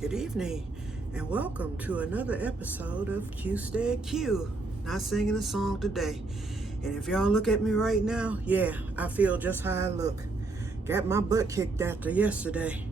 Good evening, and welcome to another episode of Que-stead-Que. Not singing a song today. And if y'all look at me right now, yeah, I feel just how I look. Got my butt kicked after yesterday.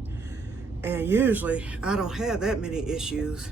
And usually, I don't have that many issues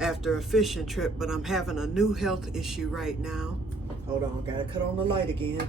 after a fishing trip, but I'm having a new health issue right now. Hold on, gotta cut on the light again.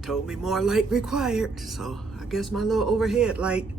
Told me more light required, so I guess my little overhead light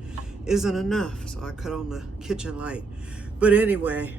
isn't enough, so I cut on the kitchen light. But anyway,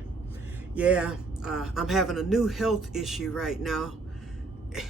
yeah, I'm having a new health issue right now.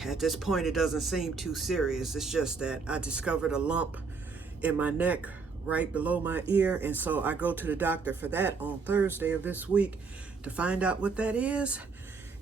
At this point, it doesn't seem too serious. It's just that I discovered a lump in my neck right below my ear, and so I go to the doctor for that on Thursday of this week to find out what that is.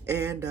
And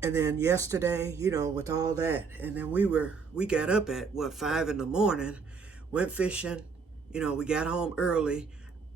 then yesterday, with all that, and then we got up at 5 in the morning, went fishing. We got home early.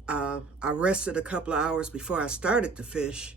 I rested a couple of hours before I started to fish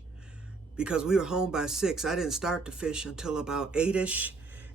because we were home by 6. I didn't start to fish until about 8ish,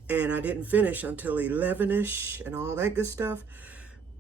and I didn't finish until 11ish and all that good stuff.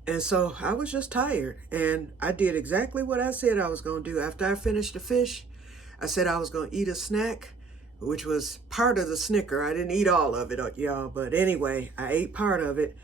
And so I was just tired, and I did exactly what I said I was going to do. After I finished the fish, I said I was going to eat a snack, which was part of the Snicker. I didn't eat all of it, y'all, but anyway, I ate part of it.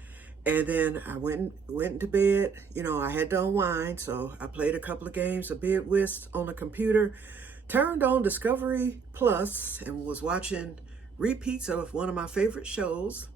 And then I went into bed. I had to unwind, so I played a couple of games of bid whist on the computer, turned on Discovery Plus, and was watching repeats of one of my favorite shows.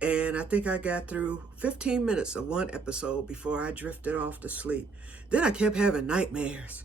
And I think I got through 15 minutes of one episode before I drifted off to sleep. Then I kept having nightmares.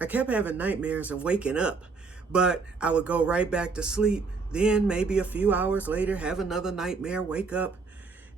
And waking up, but I would go right back to sleep. Then maybe a few hours later, have another nightmare, wake up.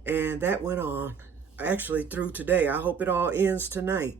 And that went on actually through today. I hope it all ends tonight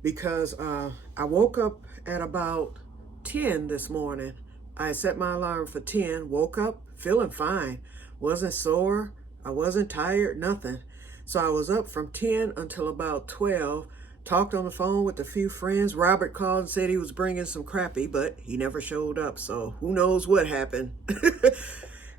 because I woke up at about 10 this morning. I set my alarm for 10, woke up feeling fine. Wasn't sore, I wasn't tired, nothing. So I was up from 10 until about 12, talked on the phone with a few friends. Robert called and said he was bringing some crappie, but he never showed up, so who knows what happened.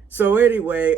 So anyway,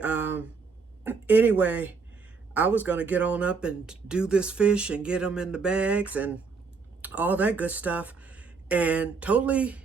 I was going to get on up and do this fish and get them in the bags and all that good stuff, and totally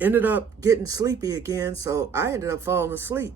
ended up getting sleepy again. So I ended up falling asleep,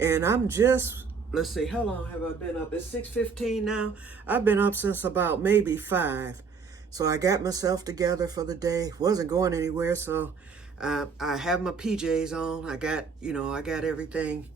and I'm just, let's see, how long have I been up? It's 6:15 now. I've been up since about maybe 5. So I got myself together for the day. Wasn't going anywhere, so I have my PJs on. I got everything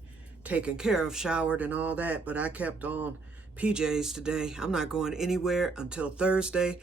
taken care of, showered and all that, but I kept on PJs today. I'm not going anywhere until Thursday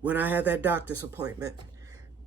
when I have that doctor's appointment.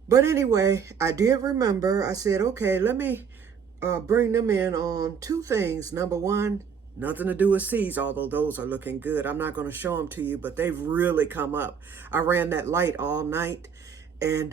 But anyway, I did remember, I said, okay, let me bring them in on 2 things. Number 1, nothing to do with seeds, although those are looking good. I'm not going to show them to you, but they've really come up. I ran that light all night, and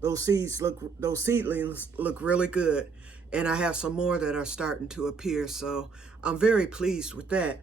those seedlings look really good. And I have some more that are starting to appear, so I'm very pleased with that.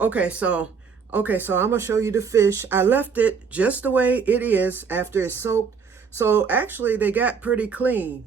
Okay, so I'm gonna show you the fish. I left it just the way it is after it's soaked. So actually, they got pretty clean.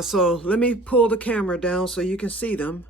So let me pull the camera down so you can see them.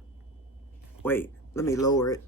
Wait, let me lower it.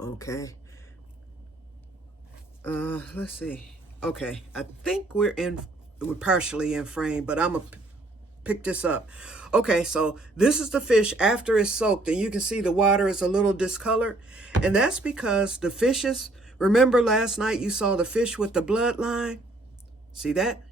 Okay. Let's see. Okay, I think we're partially in frame, but I'm gonna pick this up. Okay, so this is the fish after it's soaked, and you can see the water is a little discolored, and that's because the fishes, remember last night you saw the fish with the bloodline? See that?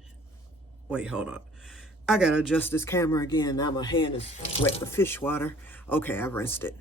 Wait, hold on. I gotta adjust this camera again. Now my hand is wet with fish water. Okay, I rinsed it.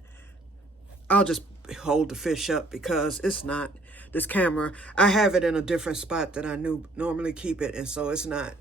I'll just hold the fish up because it's not, this camera, I have it in a different spot that I normally keep it, and so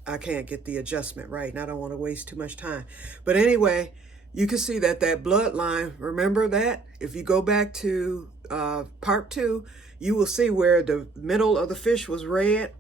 I can't get the adjustment right, and I don't want to waste too much time. But anyway, you can see that bloodline, remember that? If you go back to part 2, you will see where the middle of the fish was red.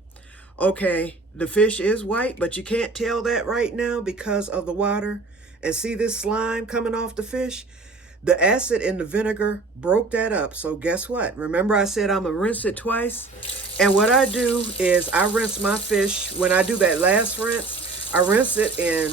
Okay, the fish is white, but you can't tell that right now because of the water. And see this slime coming off the fish? The acid in the vinegar broke that up. So guess what? Remember I said I'm going to rinse it twice? And what I do is I rinse my fish. When I do that last rinse, I rinse it in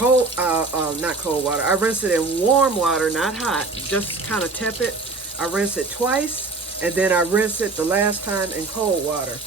not cold water. I rinse it in warm water, not hot, just kind of tepid. I rinse it twice. and then I rinse it the last time in cold water.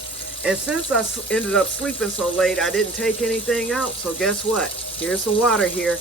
And since I ended up sleeping so late, I didn't take anything out. So guess what? Here's some water here.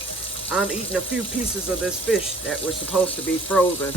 I'm eating a few pieces of this fish that were supposed to be frozen.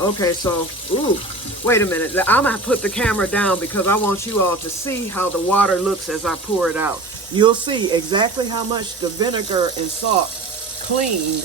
Okay, so, ooh, wait a minute. I'm going to put the camera down because I want you all to see how the water looks as I pour it out. You'll see exactly how much the vinegar and salt cleaned.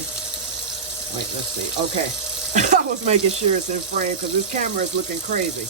Wait, let's see. Okay. I was making sure it's in frame because this camera is looking crazy.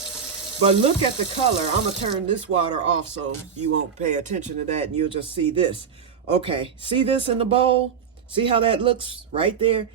But look at the color. I'm going to turn this water off so you won't pay attention to that and you'll just see this. Okay, see this in the bowl? See how that looks right there?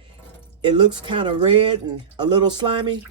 It looks kind of red and a little slimy.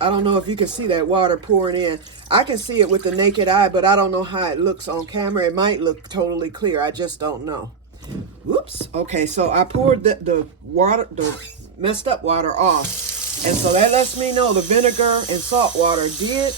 I don't know if you can see that water pouring in. I can see it with the naked eye, but I don't know how it looks on camera. It might look totally clear. I just don't know. Whoops. Okay, so I poured the messed up water off. And so that lets me know the vinegar and salt water did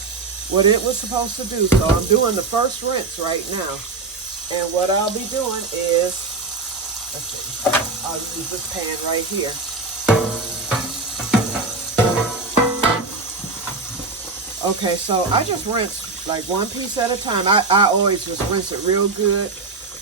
what it was supposed to do. So I'm doing the first rinse right now. And what I'll be doing is, let's see, I'll use this pan right here. Okay, so I just rinse like one piece at a time. I always just rinse it real good.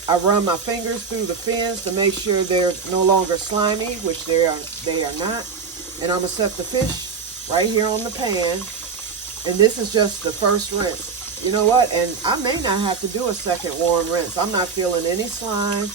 I run my fingers through the fins to make sure they're no longer slimy, which they are not. And I'm going to set the fish right here on the pan. And this is just the first rinse. You know what? And I may not have to do a second warm rinse. I'm not feeling any slime.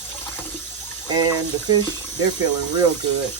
And the fish, they're feeling real good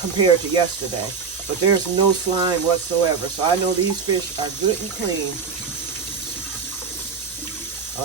compared to yesterday. But there's no slime whatsoever. So I know these fish are good and clean.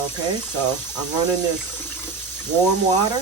Okay, so I'm running this warm water.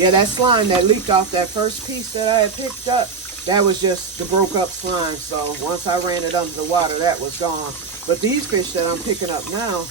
Yeah, that slime that leaked off that first piece that I had picked up, that was just the broke up slime. So once I ran it under the water, that was gone. But these fish that I'm picking up now,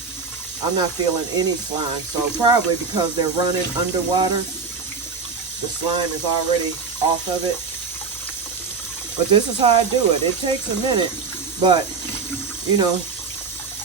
I'm not feeling any slime. So probably because they're running underwater, the slime is already off of it. But this is how I do it. It takes a minute, but you know,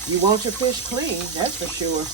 you want your fish clean, that's for sure.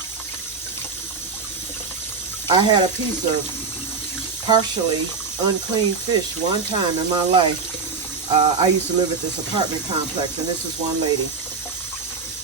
I had a piece of partially unclean fish one time in my life. I used to live at this apartment complex, and this is one lady.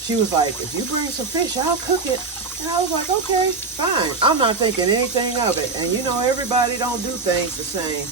She was like, if you bring some fish, I'll cook it. And I was like, okay, fine. I'm not thinking anything of it. And you know, everybody don't do things the same.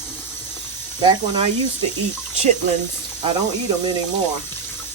Back when I used to eat chitlins, I don't eat them anymore.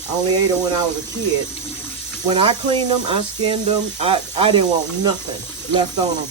I only ate them when I was a kid. When I cleaned them, I skinned them. I didn't want nothing left on them.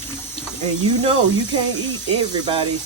And you know, you can't eat everybody's,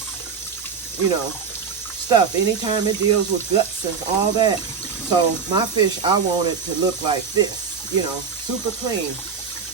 stuff anytime it deals with guts and all that. So my fish, I want it to look like this, super clean.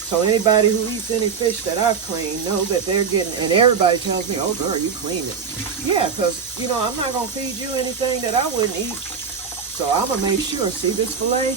So anybody who eats any fish that I've cleaned know that they're getting, and everybody tells me, oh girl, you clean it. Yeah, because, I'm not going to feed you anything that I wouldn't eat. So I'm going to make sure, see this fillet?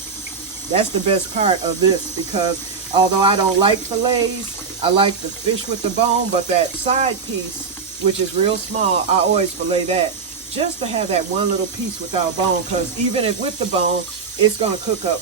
That's the best part of this, because although I don't like fillets, I like the fish with the bone, but that side piece, which is real small, I always fillet that just to have that one little piece without bone, because even if with the bone, it's going to cook up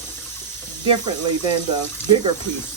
differently than the bigger piece.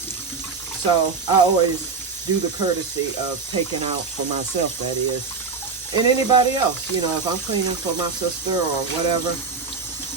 So I always do the courtesy of taking out for myself, that is. And anybody else, if I'm cleaning for my sister or whatever.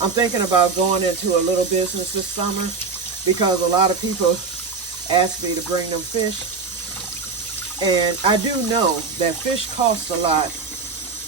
I'm thinking about going into a little business this summer because a lot of people ask me to bring them fish. And I do know that fish costs a lot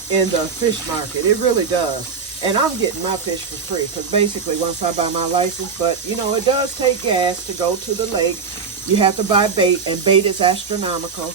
in the fish market. It really does. And I'm getting my fish for free because basically once I buy my license, but it does take gas to go to the lake. You have to buy bait, and bait is astronomical.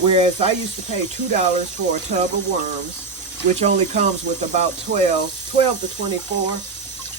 Whereas I used to pay $2 for a tub of worms, which only comes with about 12 to 24.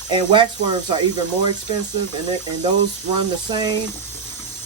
And wax worms are even more expensive, and those run the same.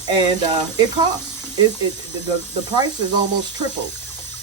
And it costs. The price is almost tripled.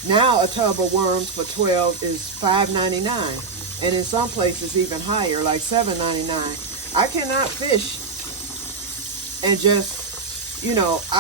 Now a tub of worms for 12 is $5.99, and in some places even higher, like $7.99. I cannot fish and just,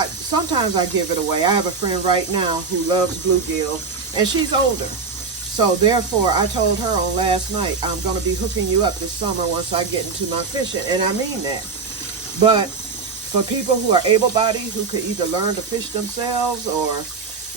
sometimes I give it away. I have a friend right now who loves bluegill, and she's older. So therefore, I told her on last night, I'm going to be hooking you up this summer once I get into my fishing, and I mean that. But for people who are able-bodied, who could either learn to fish themselves or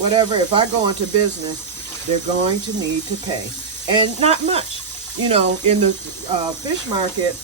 whatever, if I go into business, they're going to need to pay. And not much. you know, in the fish market,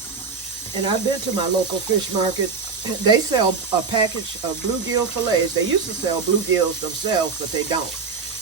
and I've been to my local fish market, they sell a package of bluegill fillets. They used to sell bluegills themselves, but they don't.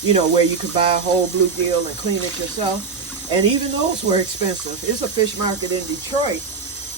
You know, where you could buy a whole bluegill and clean it yourself. And even those were expensive. It's a fish market in Detroit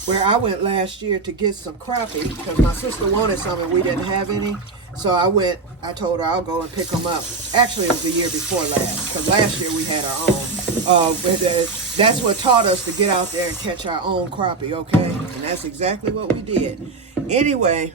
where I went last year to get some crappie because my sister wanted some and we didn't have any. So I told her I'll go and pick them up. Actually, it was the year before last, because last year we had our own. That's what taught us to get out there and catch our own crappie, okay? And that's exactly what we did. Anyway,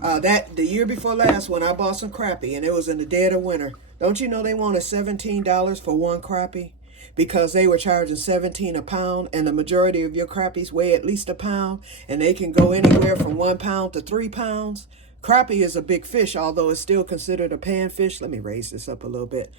the year before last when I bought some crappie, and it was in the dead of winter, don't you know they wanted $17 for one crappie? Because they were charging $17 a pound, and the majority of your crappies weigh at least a pound, and they can go anywhere from 1 pound to 3 pounds. Crappie is a big fish, although it's still considered a panfish. Let me raise this up a little bit.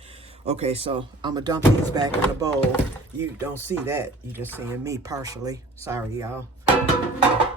Okay, so I'm going to dump these back in the bowl. You don't see that. You're just seeing me partially. Sorry, y'all.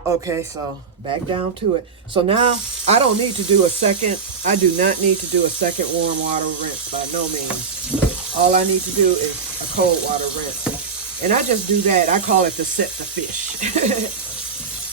Okay, so back down to it. So now I don't need to do a second. I do not need to do a second warm water rinse by no means. All I need to do is a cold water rinse. And I just do that. I call it to set the fish.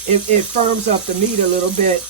It firms up the meat a little bit.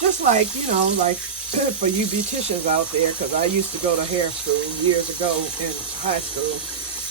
Just like, you know, like for you beauticians out there, because I used to go to hair school years ago in high school.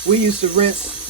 We used to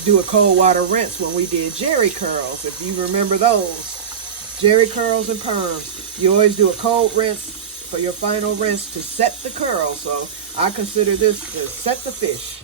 do a cold water rinse when we did jerry curls, if you remember those. Jerry curls and perms. You always do a cold rinse for your final rinse to set the curl. So I consider this to set the fish.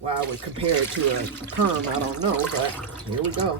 Why I would compare it to a perm, I don't know, but here we go.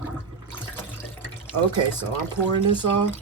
Okay, so I'm pouring this off.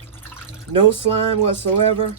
No slime whatsoever.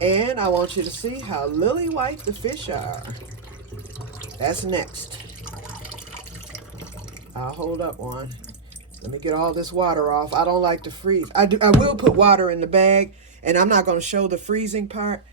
And I want you to see how lily white the fish are. That's next. I'll hold up one. Let me get all this water off. I don't like to freeze. I will put water in the bag, and I'm not going to show the freezing part,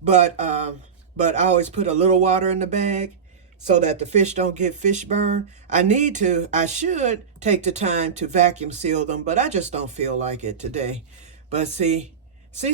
but I always put a little water in the bag so that the fish don't get fish burn. I should take the time to vacuum seal them, but I just don't feel like it today. But see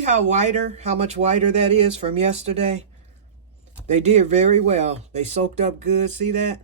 how much whiter that is from yesterday? They did very well. They soaked up good, see that?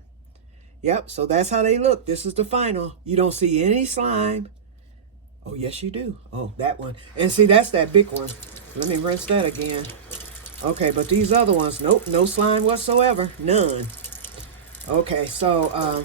Yep, so that's how they look. This is the final. You don't see any slime. Oh, yes, you do. Oh, that one. And see, that's that big one. Let me rinse that again. Okay, but these other ones, nope, no slime whatsoever. None. Okay, so,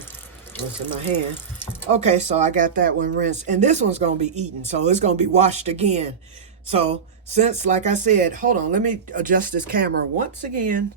what's in my hand? Okay, so I got that one rinsed. And this one's going to be eaten, so it's going to be washed again. So, since, like I said, hold on, let me adjust this camera once again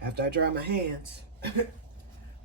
after I dry my hands.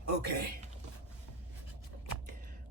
Okay.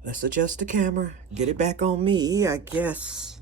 Let's adjust the camera. Get it back on me, I guess.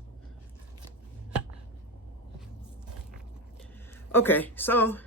Okay, so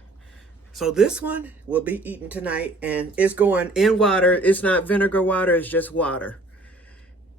this one will be eaten tonight, and it's going in water. It's not vinegar water, it's just water.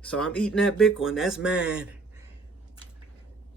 So I'm eating that big one. That's mine.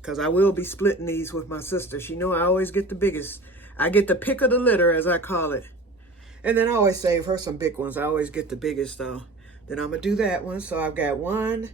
Because I will be splitting these with my sister. She know I always get the biggest. I get the pick of the litter, as I call it. And then I always save her some big ones. I always get the biggest, though. Then I'm going to do that one. So I've got 1,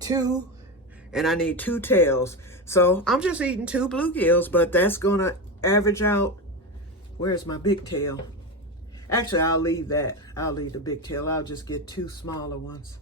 2, and I need 2 tails. So I'm just eating 2 bluegills, but that's going to average out. Where's my big tail? Actually, I'll leave that. I'll leave the big tail. I'll just get 2 smaller ones.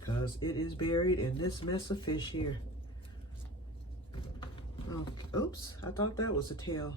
Because it is buried in this mess of fish here. Oh, oops, I thought that was a tail.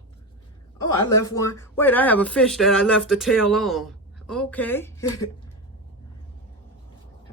Oh, I left one. Wait, I have a fish that I left the tail on. Okay.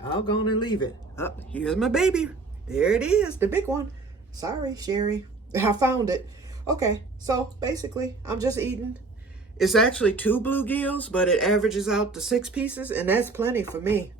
I'll go on and leave it. Oh, here's my baby. There it is, the big one. Sorry, Sherry. I found it. Okay, so basically, I'm just eating. It's actually 2 bluegills, but it averages out to 6 pieces, and that's plenty for me.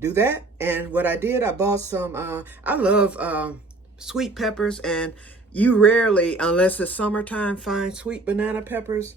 Do that, and what I did, I bought some, I love sweet peppers, and you rarely, unless it's summertime, find sweet banana peppers.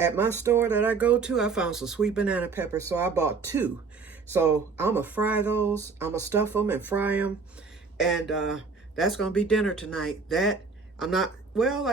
At my store that I go to, I found some sweet banana peppers, so I bought 2. So I'm going to fry those. I'm going to stuff them and fry them, and that's going to be dinner tonight. I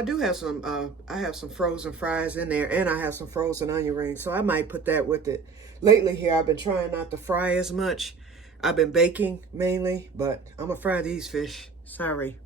do have some, I have some frozen fries in there, and I have some frozen onion rings, so I might put that with it. Lately here, I've been trying not to fry as much. I've been baking mainly, but I'm going to fry these fish. Sorry.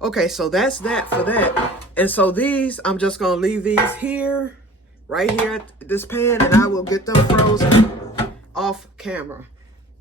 Okay, so that's that for that. And so these, I'm just going to leave these here right here at this pan, and I will get them frozen off camera.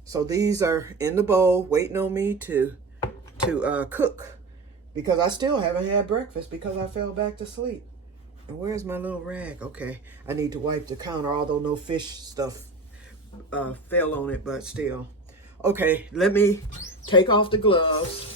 So these are in the bowl waiting on me to cook, because I still haven't had breakfast because I fell back to sleep. And where's my little rag? Okay, I need to wipe the counter, although no fish stuff fell on it, but still. Okay, let me take off the gloves,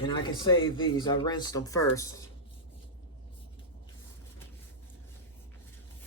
and I can save these. I rinsed them first.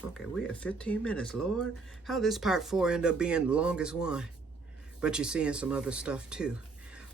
Okay, we have 15 minutes. Lord, how this part 4 end up being the longest one? But you're seeing some other stuff too.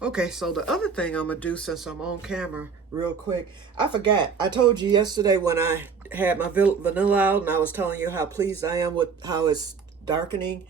Okay, so the other thing I'm gonna do, since I'm on camera real quick, I forgot. I told you yesterday when I had my vanilla out and I was telling you how pleased I am with how it's darkening.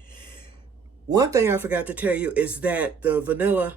One thing I forgot to tell you is that the vanilla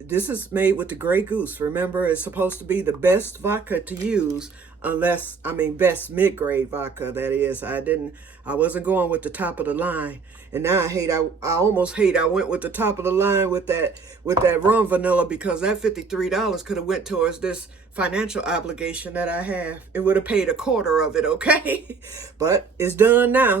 this is made with the Grey Goose. Remember, it's supposed to be the best vodka to use, best mid-grade vodka, that is. I wasn't going with the top of the line. And now I almost hate I went with the top of the line with that rum vanilla, because that $53 could have went towards this financial obligation that I have. It would have paid a quarter of it, okay? But it's done now,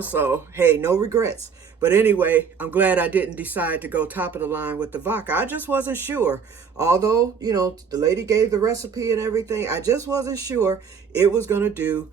so hey, no regrets. But anyway, I'm glad I didn't decide to go top of the line with the vodka. I just wasn't sure. Although, the lady gave the recipe and everything, I just wasn't sure it was going to do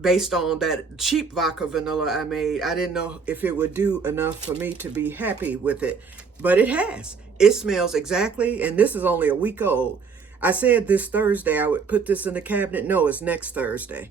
based on that cheap vodka vanilla I made. I didn't know if it would do enough for me to be happy with it. But it has. It smells exactly, and this is only a week old. I said this Thursday I would put this in the cabinet. No, it's next Thursday.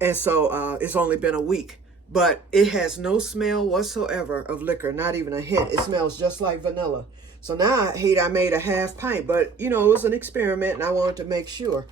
And so it's only been a week. But it has no smell whatsoever of liquor, not even a hint. It smells just like vanilla. So now I hate I made a half pint, but it was an experiment and I wanted to make sure.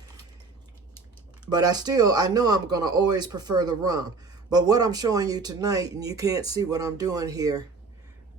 But I know I'm going to always prefer the rum. But what I'm showing you tonight, and you can't see what I'm doing here,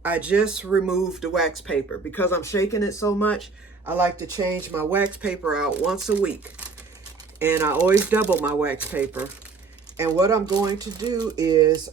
I just removed the wax paper. Because I'm shaking it so much, I like to change my wax paper out once a week. And I always double my wax paper. And what I'm going to do is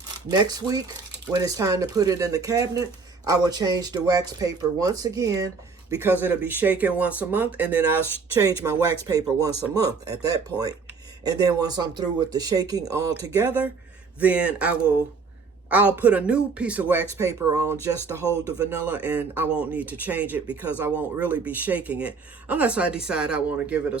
next week, when it's time to put it in the cabinet, I will change the wax paper once again, because it'll be shaken once a month. And then I'll change my wax paper once a month at that point. And then once I'm through with the shaking all together, then I'll put a new piece of wax paper on just to hold the vanilla, and I won't need to change it because I won't really be shaking it unless I decide I want to give it a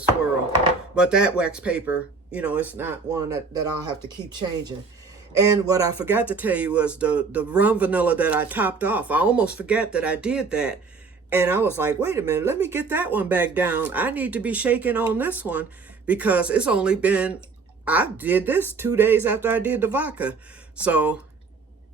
swirl. But that wax paper, it's not one that I'll have to keep changing. And what I forgot to tell you was the rum vanilla that I topped off. I almost forgot that I did that. And I was like, wait a minute, let me get that one back down. I need to be shaking on this one because it's only been, I did this 2 days after I did the vodka. So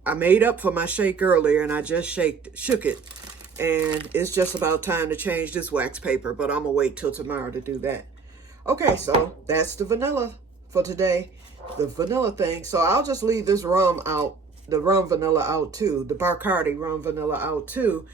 I made up for my shake earlier and I just shook it. And it's just about time to change this wax paper, but I'm gonna wait till tomorrow to do that. Okay, so that's the vanilla for today, the vanilla thing. So I'll just leave this rum out, the rum vanilla out too, the Bacardi rum vanilla out too,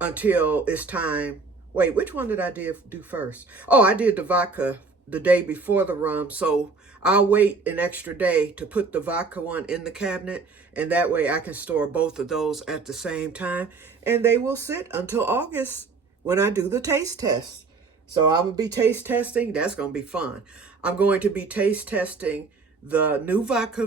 until it's time. Wait, which one did I do first? Oh, I did the vodka the day before the rum. So I'll wait an extra day to put the vodka one in the cabinet, and that way I can store both of those at the same time, and they will sit until August when I do the taste test. So I'm going to be taste testing. That's going to be fun. I'm going to be taste testing the new vodka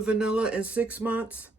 vanilla in 6 months.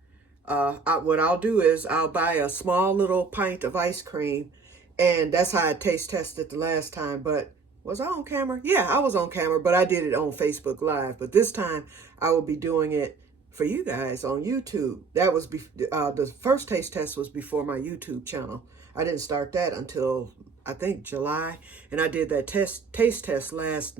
What I'll do is I'll buy a small little pint of ice cream, and that's how I taste tested the last time. But was I on camera? Yeah, I was on camera, but I did it on Facebook Live. But this time I will be doing it for you guys on YouTube. That was the first taste test was before my YouTube channel. I didn't start that until I think July, and I did that taste test last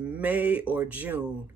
May or June.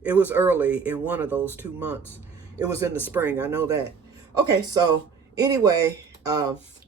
It was early in one of those 2 months. It was in the spring, I know that. Okay, so anyway,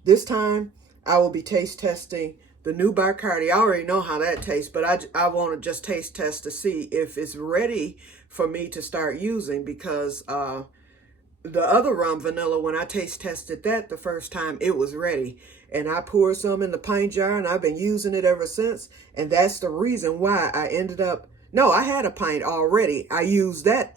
this time I will be taste testing the new Bacardi. I already know how that tastes, but I want to just taste test to see if it's ready for me to start using, because the other rum vanilla, when I taste tested that the first time, it was ready. And I poured some in the pint jar, and I've been using it ever since. And that's the reason why I ended up, no, I had a pint already. I used that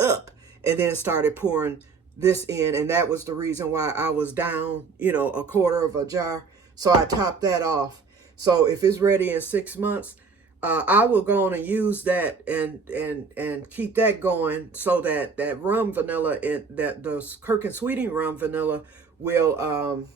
up and then started pouring this in. And that was the reason why I was down, a quarter of a jar. So I topped that off. So if it's ready in 6 months, I will go on and use that and keep that going so that that rum vanilla and that those Kirk and Sweeting rum vanilla will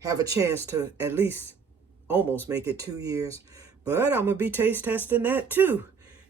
have a chance to at least almost make it 2 years. But I'm gonna be taste testing that too,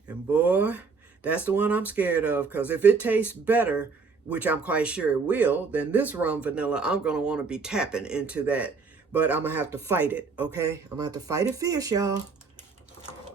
and boy, that's the one I'm scared of, because if it tastes better, which I'm quite sure it will, then this rum vanilla, I'm gonna want to be tapping into that. But I'm gonna have to fight it. Okay, I'm gonna have to fight it fierce, y'all.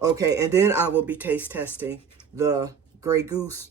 Okay, and then I will be taste testing the Grey Goose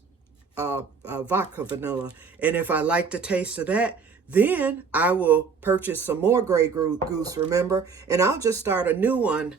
vodka vanilla. And if I like the taste of that, then I will purchase some more Grey Goose, remember? And I'll just start a new one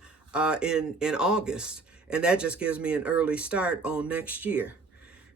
in August. And that just gives me an early start on next year.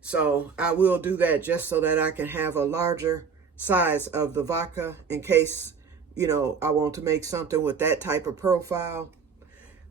So I will do that just so that I can have a larger size of the vodka in case, you know, I want to make something with that type of profile.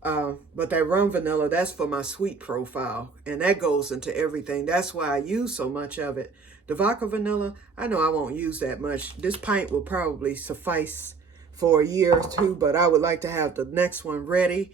But that rum vanilla, that's for my sweet profile, and that goes into everything. That's why I use so much of it. The vodka vanilla, I know I won't use that much. This pint will probably suffice for a year or two, but I would like to have the next one ready,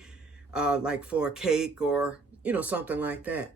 like for a cake or, you know, something like that.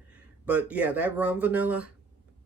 But yeah, that rum vanilla,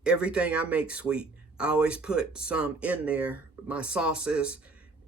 everything I make sweet, I always put some in there, my sauces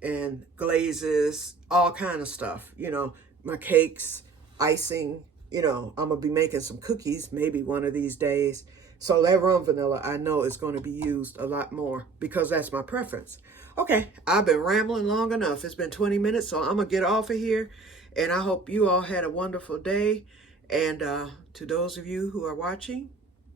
and glazes, all kind of stuff, you know, my cakes, icing, you know, I'm going to be making some cookies maybe one of these days. So that rum vanilla, I know is going to be used a lot more because that's my preference. Okay, I've been rambling long enough. It's been 20 minutes, so I'm going to get off of here. And I hope you all had a wonderful day. And to those of you who are watching,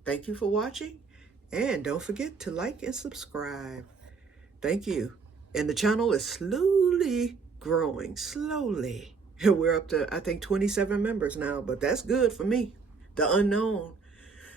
thank you for watching. And don't forget to like and subscribe. Thank you. And the channel is slowly growing, slowly. We're up to, I think, 27 members now, but that's good for me, the unknown.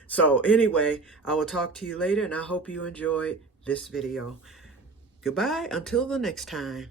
So anyway, I will talk to you later, and I hope you enjoyed this video. Goodbye until the next time.